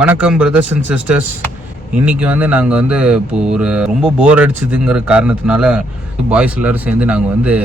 வணக்கம் brothers and sisters. இன்றைக்கி நாங்கள் இப்போ ஒரு ரொம்ப போர் அடிச்சதுங்கிற காரணத்தினால பாய்ஸ் எல்லோரும் சேர்ந்து நாங்கள்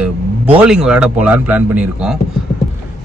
போலிங் விளையாட போகலான்னு பிளான் பண்ணியிருக்கோம்.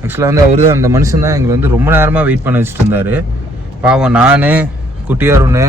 ஆக்சுவலாக அவர் தான் அந்த மனுஷன் தான் எங்களை ரொம்ப நேரமாக வெயிட் பண்ண வச்சுட்டு இருந்தார். பாவம் நான், குட்டியாருன்னு,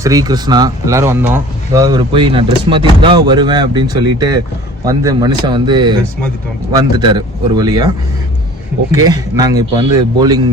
ஸ்ரீகிருஷ்ணா எல்லோரும் வந்தோம். அதாவது ஒரு போய் நான் ட்ரெஸ் மாற்றிட்டு தான் வருவேன் அப்படின்னு சொல்லிட்டு மனுஷன் வந்துட்டார் ஒரு வழியாக. ஓகே, நாங்கள் இப்போ போலிங்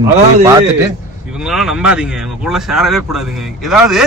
பார்த்துட்டு இவங்களாம் நம்பாதீங்க, இவங்க கூட ஷேரவே கூடாதுங்க. ஏதாவது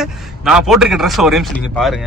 நான் போட்டிருக்க ட்ரெஸ் ஒரே நிமிஷம் நீங்க பாருங்க.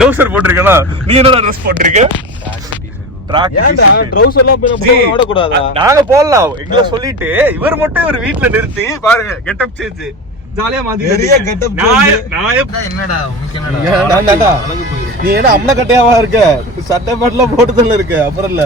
டவுசர் போட்டிருக்கேனா, நீ என்ன ட்ரெஸ் போட்டிருக்க? நாங்க போடலாம் எங்களை சொல்லிட்டு இவர் மட்டும் ஒரு வீட்டுல நிறுத்தி பாருங்க கெட்டப் சேஞ்ச் ஜாலியா மாத்தி என்னடா நீ என்ன அம்மா கட்டையாவா இருக்க? சட்டை பாட்டுலாம் போட்டுதல்ல இருக்கு. அப்புறம் இல்ல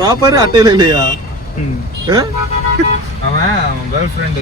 ப்ராப்பர் அட்டையில இல்லையா? அவன் கேர்ள் ஃப்ரெண்ட்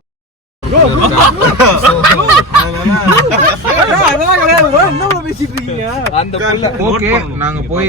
ஓகே. நாங்க போய்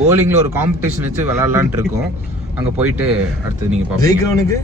போலிங்ல ஒரு காம்படிஷன் வச்சு விளையாடலான்னு இருக்கோம். அங்க போயிட்டு அடுத்து நீங்க பாப்பீங்க. ஜெயிக்கிறவனுக்கு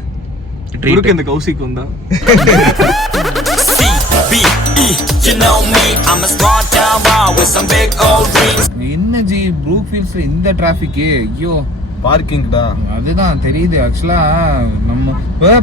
ட்ரீட் இந்த கௌசிக் வந்தா என்ன ஜி ப்ரூக்ஃபீல்ட்ஸ்ல இந்த டிராஃபிக்? ஐயோ பார்க்கிங்டா, அதுதான் தெரியுது. ஆக்சுவலா நம்ம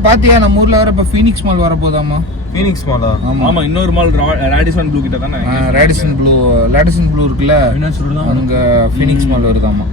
பாத்தியா நம்ம ஊர்ல வர இப்ப ஃபீனிக்ஸ் மால் வர போதாமா? ஃபீனிக்ஸ் மாலா? ஆமா, இன்னொரு மால் ரேடிசன் ப்ளூ கிட்ட தானே. ரேடிசன் ப்ளூ இருக்குல்ல, அங்க ஃபீனிக்ஸ் மால் வருதாமா.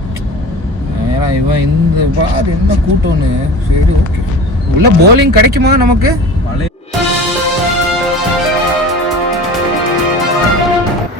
ஏன்னா இவன் இந்த பாரு என்ன கூட்டம்னு. சரி ஓகே, உள்ள போலிங் கிடைக்குமா நமக்கு?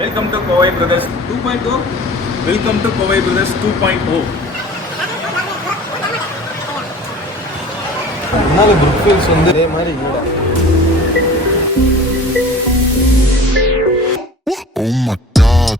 Welcome to Kovai brothers 2.0. Welcome to Kovai brothers 2.0. அதனால ப்ரூக்ஃபீல்ட்ஸ் இதே மாதிரி இல்ல. Oh my god.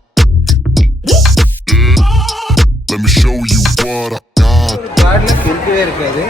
Let me show you what I got. கார்ல இருக்கவே இருக்காது.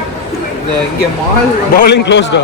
இங்க மால் பவுலிங் க்ளோஸ்டா.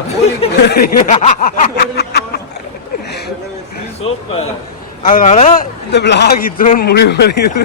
சூப்பர். அதனால இந்த vlog இதோட முடிவு வருது.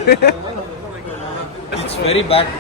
It's very bad.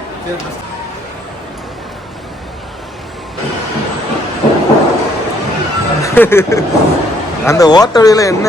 அந்த ஓட்ட வழியில என்ன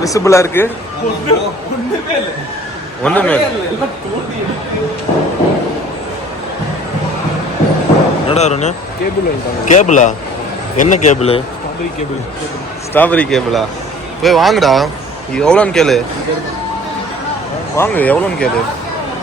விசிபிளா இருக்கு? ஒண்ணுமே இல்ல. என்னடா அருண்? கேபிளா? என்ன கேபிள்? ஸ்ட்ராபெரி கேபிளா? போய் வாங்குடா. எவ்வளோன்னு கேளு. வாங்க, எவ்வளோன்னு கேளு.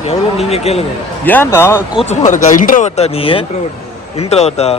எவ்வளவு நீங்க கேளுங்க. ஏன்டா கூச்சமா இருக்கா? இன்ட்ரோவர்ட்டா நீ? இன்ட்ரோவர்ட்டா?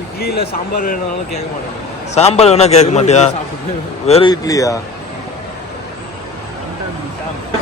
இட்லியில சாம்பார் வேணும்னாலும் கேட்க மாட்டேன். சாம்பார் வேணா கேட்க மாட்டியா? வெறும் இட்லியா?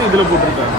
இதுல போட்டிருக்காங்க.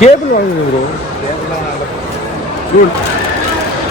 கேபிள் வாங்குங்க ப்ரோ.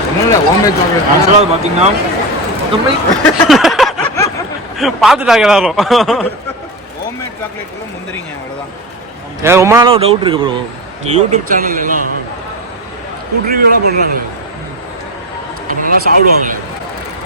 என்னல ஹோம்மேட் சாக்லேட் ஆக்சுவலா பாத்தீங்கன்னா பாத்துட்டாங்க எல்லாரும். ஹோம்மேட் சாக்லேட் கூட முந்திரிங்க அவ்வளவுதான். எனக்கு ரொம்ப நாளா ஒரு டவுட் இருக்கு ப்ரோ. யூடியூப் சேனல்ல எல்லாம் ஃபுட் ரிவ்யூலாம் பண்றாங்க, நல்லா சாப்பிடுவாங்க,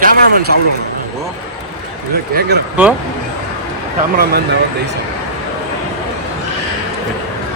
கேமராமேன் சாப்பிடுவாங்க. இதை கேட்குறேன். இப்போ கேமராமேன் தைஸ்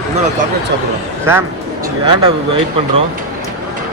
இன்னொரு சாக்லேட் சாப்பிடுறோம். சாம் ஏன்டா வெயிட் பண்ணுறோம்?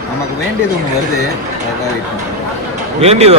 நமக்கு வேண்டியது ஒன்று வருது, அதான் வெயிட் பண்ணுறோம். வேண்டியது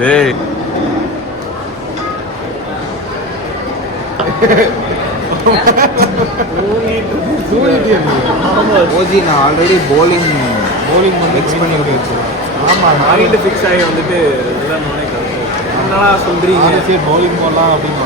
டேய் ஓஜி, நான் ஆல்ரெடி போலிங் ஃபிக்ஸ் பண்ணிருக்கேன். ஆமாம், மைண்டு ஃபிக்ஸ் ஆகி இதெல்லாம் என்னடா சொல்கிறீங்க பவுலிங் போடலாம் அப்படின்னு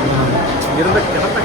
இருந்த கிடத்த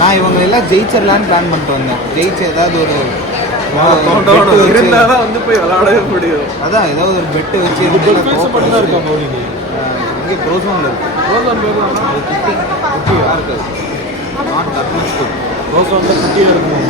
நான் இவங்க எல்லாம் ஜெயிச்சிடலான்னு பிளான் பண்ணிட்டு வந்தேன். ஜெயிச்சு ஏதாவது ஒரு இருந்தாதான் போய் விளையாடவே முடியும். அதான் ஏதாவது ஒரு பெட்டு வச்சு இருக்கா பவுலிங். இங்கே ப்ரோசோனில் இருக்கு. குட்டியாக இருக்காது. Not that much good. ப்ரோசோனில் குட்டியாக இருக்கும்.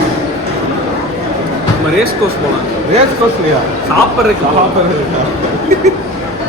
நம்ம ரேஸ் கோர்ஸ் போகலாம். ரேஸ் கோர்ஸ்லையா? சாப்பிட்றதுக்கு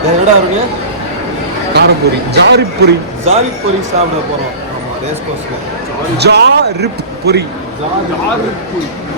என்னடா இருக்கு? காரப்பொரி, ஜாரிப்பொரி சாப்பிட போகிறோம். ஆமாம், ரேஸ் கோர்ஸில் ஜாரிப்பொரி.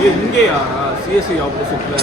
இங்கேயா சிஎஸ்சி ஆப்போசிட்ல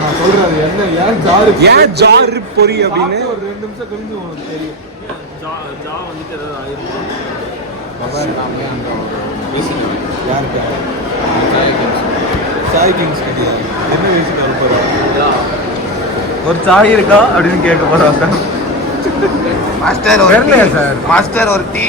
நான் சொல்றேன் என்ன ஏன் ஜாரு பொரி அப்படின்னு ஒரு 2 நிமிஷம் கழிஞ்சு உங்களுக்கு தெரியும். ஜா வந்துட்டு ஏதாவது ஆயிருக்கும். யாருக்கு சாய் கிங்ஸ் கிடையாது. என்ன வயசுக்கு அனுப்புறோம்? ஒரு சாய் இருக்கா அப்படின்னு கேட்க போறாங்க. மாஸ்டர் தெரியலையா சார்? மாஸ்டர் ஒரு டீ.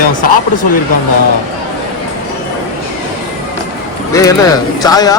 அவன் சாப்பிட சொல்லியிருக்காங்க. என்ன சாயா?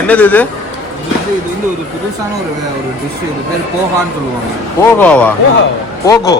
என்னது இது? இது வந்து ஒரு புதுசான ஒரு டிஷ். இது பேர் போகான்னு சொல்லுவாங்க. போகோவா? போகோ.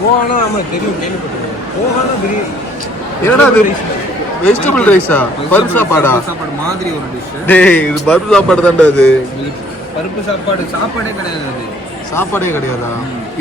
கோவானா நம்ம தெரியும், கேள்விப்பட்டிருக்கோம். கோவானா பிரியாணி. என்னடா இது? வெஜிடபிள் ரைஸா? பருப்பு சாப்பாடா? சாப்பாடு மாதிரி ஒரு டிஷ். டேய் இது பருப்பு சாப்பாடு தான்டா இது. பருப்பு சாப்பாடே கிடையாது அது. சாப்பாடே கிடையாதா?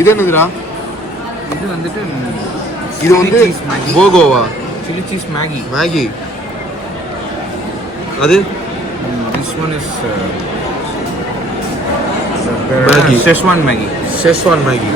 இது என்னதுடா? இது வந்துட்டு இது வந்து போகோவா? Chilli cheese Maggi. மேகி. அது this one is Maggi. Schezwan Maggi. Schezwan Maggi.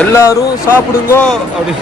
எல்லாரும் சாப்பிடுங்க அப்படி.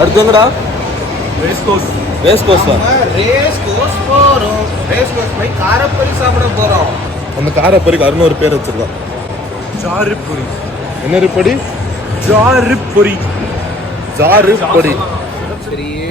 அடுத்து எங்கடா? ரேஸ் கோர்ஸ் போறோம். ரேஸ் கோர்ஸ் போய் காரப்பொரி சாப்பிட போறோம். அந்த காரப்பொரிக்கு 600 பேர் வச்சிருக்கான். ஜாரிப்பொரி. என்ன பொடி? ஜாரிப்பொரி. ஜாரிப்பொரி.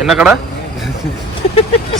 என்ன கடை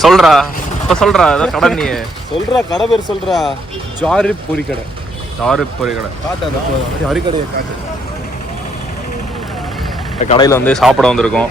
சொல்றா? இப்ப சொல்றா ஏதோ கடை. நீ சொல்றா கடை பேர் சொல்றா. ஜாரிப்பொரி கடை. ஜாரிப்பொரி கடை. காட்டு அந்த ஹரிக்கடையை காட்டு. இந்த கடையில் வந்து சாப்பிட வந்திருக்கோம்.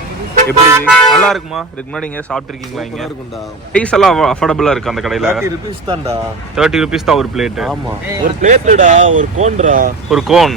எப்படி நல்லா இருக்குமா? இதுக்கு முன்னாடி இங்கே சாப்பிட்ருக்கீங்களா? இங்கே இருக்கும்டா. ப்ரைஸ் எல்லாம் அஃபோர்டபுளாக இருக்குது அந்த கடையில். 30 rupees தான்டா. 30 rupees தான் ஒரு பிளேட்டு. ஆமா ஒரு பிளேட்லடா ஒரு கோன்டா. ஒரு கோன்.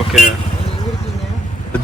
ஓகே.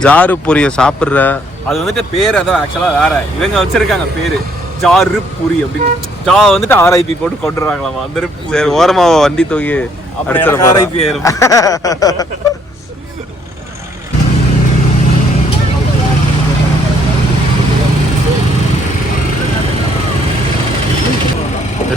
ஜாரு பொரிய சாப்பிடுற அது வந்துட்டு பேர் ஏதோ ஆக்சுவலாக வேற. இவங்க வச்சிருக்காங்க பேரு ஜாரிப்பொரி அப்படின்னு. ஜா வந்துட்டு ஆர்ஐபி போட்டு கொண்டுறாங்களாமா. அந்த சரி ஓரமா வண்டி தூக்கி அடிச்சிட ஆர்ஐபி ஆயிரும்.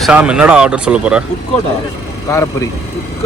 ஷாம் என்னடா ஆர்டர் சொல்ல போற? புட்கோடா. காரப்பொரி.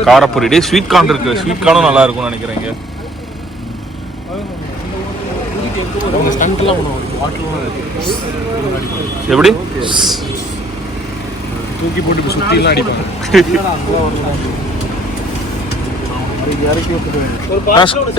காரப்பொரி. டே ஸ்வீட் கார்ன் இருக்கு. ஸ்வீட் கார்னும் நல்லா இருக்கும்னு நினைக்கிறேன். இங்க எப்படி தூக்கி போட்டு சுத்திலாம் அடிப்பாங்க.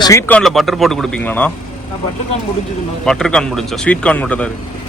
ஸ்வீட் கார்ன்ல பட்டர் போட்டு கொடுப்பீங்களாண்ணா? பட்டர் கார்ன் முடிஞ்சா ஸ்வீட் கார்ன் மட்டும் தான் இருக்கு.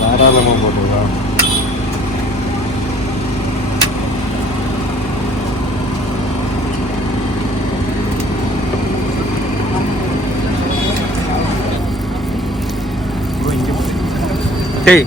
தாராளமா போடுறா. டேய்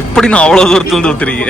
எப்படி நான் அவ்வளவு தூரத்துல இருந்து ஊத்துறீங்க?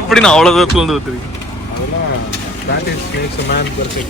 எப்படி நான் அவ்வளவு தூரத்துல இருந்து ஊத்துறீங்க? அதெல்லாம் that is makes a man perfect.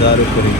ஜாரிப்பொரி.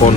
போன்.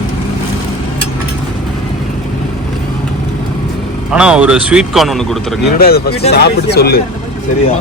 ஆனா ஒரு ஸ்வீட் கார்ன் ஒன்று கொடுத்துருங்க. என்னடா இதை ஃபர்ஸ்ட் சாப்பிட்டு சொல்லு சரியா?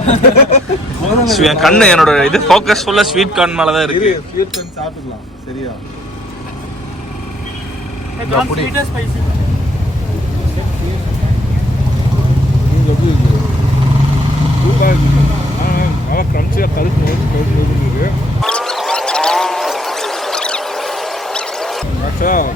என் கண்ணு என்னோட இது ஃபோக்கஸ் ஃபுல்லா ஸ்வீட் கார்ன் மேல தான் இருக்கு. ஸ்வீட் கார்ன் சாப்பிடலாம் சரியா? கிரன்ச்சியாக கருப்பு இருக்குது. ஆக்சுவலாக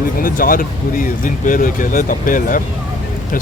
இதுக்கு வந்து ஜாரிப்பொரி அப்படின்னு பேர் வைக்கிறதுல தப்பே இல்லை.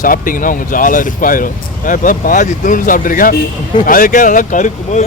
சாப்பிட்டீங்கன்னா உங்கள் ஜாலாக ரிப்பாயிரும். நான் இப்போ தான் பாதி தூண்டு சாப்பிட்ருக்கேன். அதுக்கே நல்லா கருக்கும் போது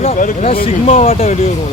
சிக்மா வாட்டை வெளியே வரும்.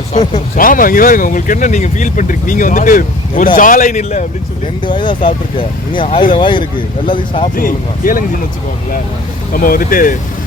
ஆமாம் இங்கே தான் உங்களுக்கு என்ன நீங்கள் ஃபீல் பண்ணுறீங்க? நீங்கள் வந்துட்டு ஒரு ஜாலைன் இல்லை அப்படின்னு சொல்லி 2 வாய் தான் சாப்பிட்ருக்கேன். இங்கே 1000 வாய் இருக்கு. எல்லாத்தையும் சாப்பிட்டு கேளுங்க வச்சுக்கோங்களேன். நம்ம வந்துட்டு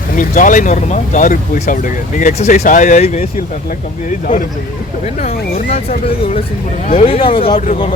உங்களுக்கு ஜாலைன் வரணுமா ஜாருக்கு போய் சாப்பிடுங்க. நீங்க எக்ஸசைஸ் ஆகி ஃபேஷியல் ஃபேட்லாம் கம்மியாகி ஜாருக்கு போய் என்ன ஒரு நாள் சாப்பிடுறதுக்கு எவ்வளோ சிம்பிள். நாங்கள் சாப்பிட்டுருக்கோம்.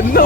என்ன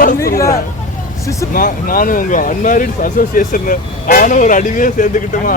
நானும் உங்க அன்மேரிட் அசோசியேஷன்ல நானும் ஒரு அடிமையா சேர்ந்துக்கிட்டோமா?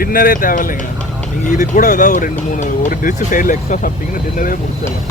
டின்னரே தேவையில்லைங்க. நீங்க இது கூட ஏதாவது ஒரு 2-3 ஒரு டிஷ் சைடில் எக்ஸ்ட்ரா சாப்பிட்டீங்கன்னா டின்னரே முடிச்சிடலாம்.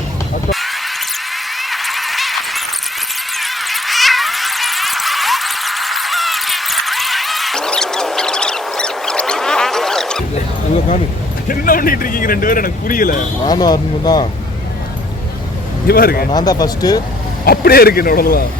என்ன பண்ணிட்டு இருக்கீங்க 2 பேரும்? எனக்கு புரியல. நானும் அருண் தான். இவா இருக்கு, நான் தான் ஃபர்ஸ்ட். அப்படியே இருக்கு என்னோடதான்.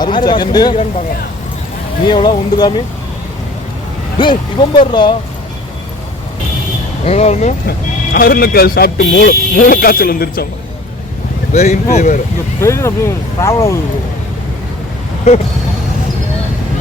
அருண் செகண்ட். நீ எவ்வளோ உண்டு காமி? டேய் இவன் பாருடா. எவ்வளோ அருணுக்கு அது சாப்பிட்டு மூளை காய்ச்சல் வந்துருச்சோம். Pain fever.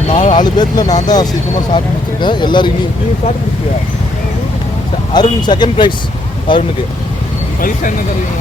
நான் 4 பேர்த்துல நான் தான் சீக்கிரமா சாப்பிட்டு முடிச்சிருக்கேன். எல்லாரும் நீ சாப்பிட்டு முடிச்சியா? Arun second prize. அருணுக்கு பைசா என்ன தருவீங்க?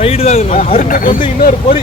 ரைடு தான் இது. அருணுக்கு வந்து இன்னொரு பொரி.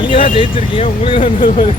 நீங்க தான் ஜெயிச்சிருக்கீங்க, உங்களுக்கு தான் இன்னொரு பொரி.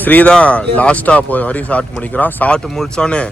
ஸ்ரீதான் லாஸ்டா போய் வரி சாப்பிட்டு முடிக்கிறான். சாப்பிட்டு முடிச்சோன்னு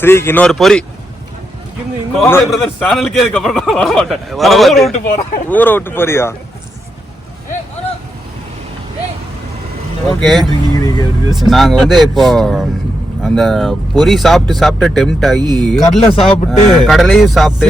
ஸ்ரீக்கு இன்னொரு பொரி. சேனலுக்கே அதுக்கப்புறம் வர மாட்டேன். ஊரை விட்டு போறியா? ஓகே, நாங்க வந்து இப்போ அந்த பொரி சாப்பிட்டு டெம்ட் ஆகி கடலை சாப்பிட்டு கடலையும் சாப்பிட்டு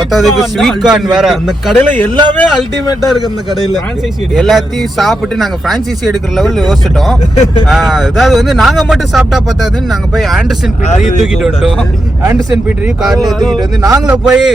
பத்தாவதுக்கு ஸ்வீட் கார்ன் வேற. அந்த கடையில எல்லாமே அல்டிமேட்டா இருக்கு. அந்த கடையில எல்லாத்தையும் சாப்பிட்டு நாங்க பிரான்சைசி எடுக்கிற லெவல் யோசிச்சிட்டோம். அதாவது வந்து நாங்க மட்டும் சாப்பிட்டா பத்தாதுன்னு நாங்க போய் ஆண்டர்சன் பீட்டரையும் தூக்கிட்டு வந்துட்டோம். ஆண்டர்சன் பீட்டரையும் கார்ல தூக்கிட்டு வந்து நாங்களும் போய்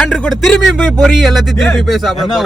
ஆண்ட்ரு கூட திரும்பியும் போய் பொரி எல்லாத்தையும் திருப்பி போய் சாப்பிடணும்.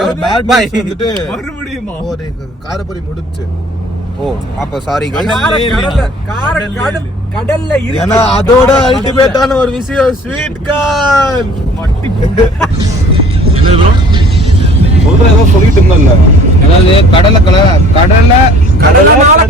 மறுபடியும் காரப்பொரி முடிச்சு. ஓ அப்ப சாரி கடல்ல ஏன்னா அதோட அல்டிமேட்டான ஒரு விஷயம் ஸ்வீட் கார்ன். ஏதோ சொல்லிட்டு இருந்தோம்ல. அதாவது கடலை கரை நல்லது. கடல்ல மேல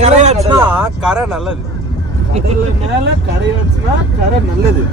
கரையாச்சுன்னா கரை நல்லது.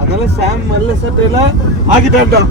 அதனால சாம் நல்ல சட்டையில ஆகிட்டான்.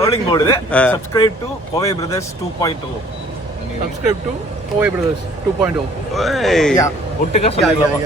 ரோலிங் போடுது. Subscribe to Kovai Brothers 2.0. Subscribe to Kovai Brothers 2.0. ஒட்டுக்கா சொல்லிடலாம்.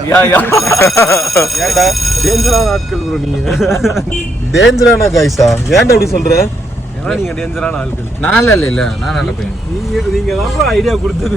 ஏன்டா டேஞ்சரான ஆட்கள் ப்ரோ நீங்க? டேஞ்சரான கைஸா? ஏன்டா அப்படி சொல்ற? ஏன்னா நீங்க டேஞ்சரான ஆட்கள். நான் இல்ல நான் நல்ல பையன். நீங்க தான் ஐடியா கொடுத்தது.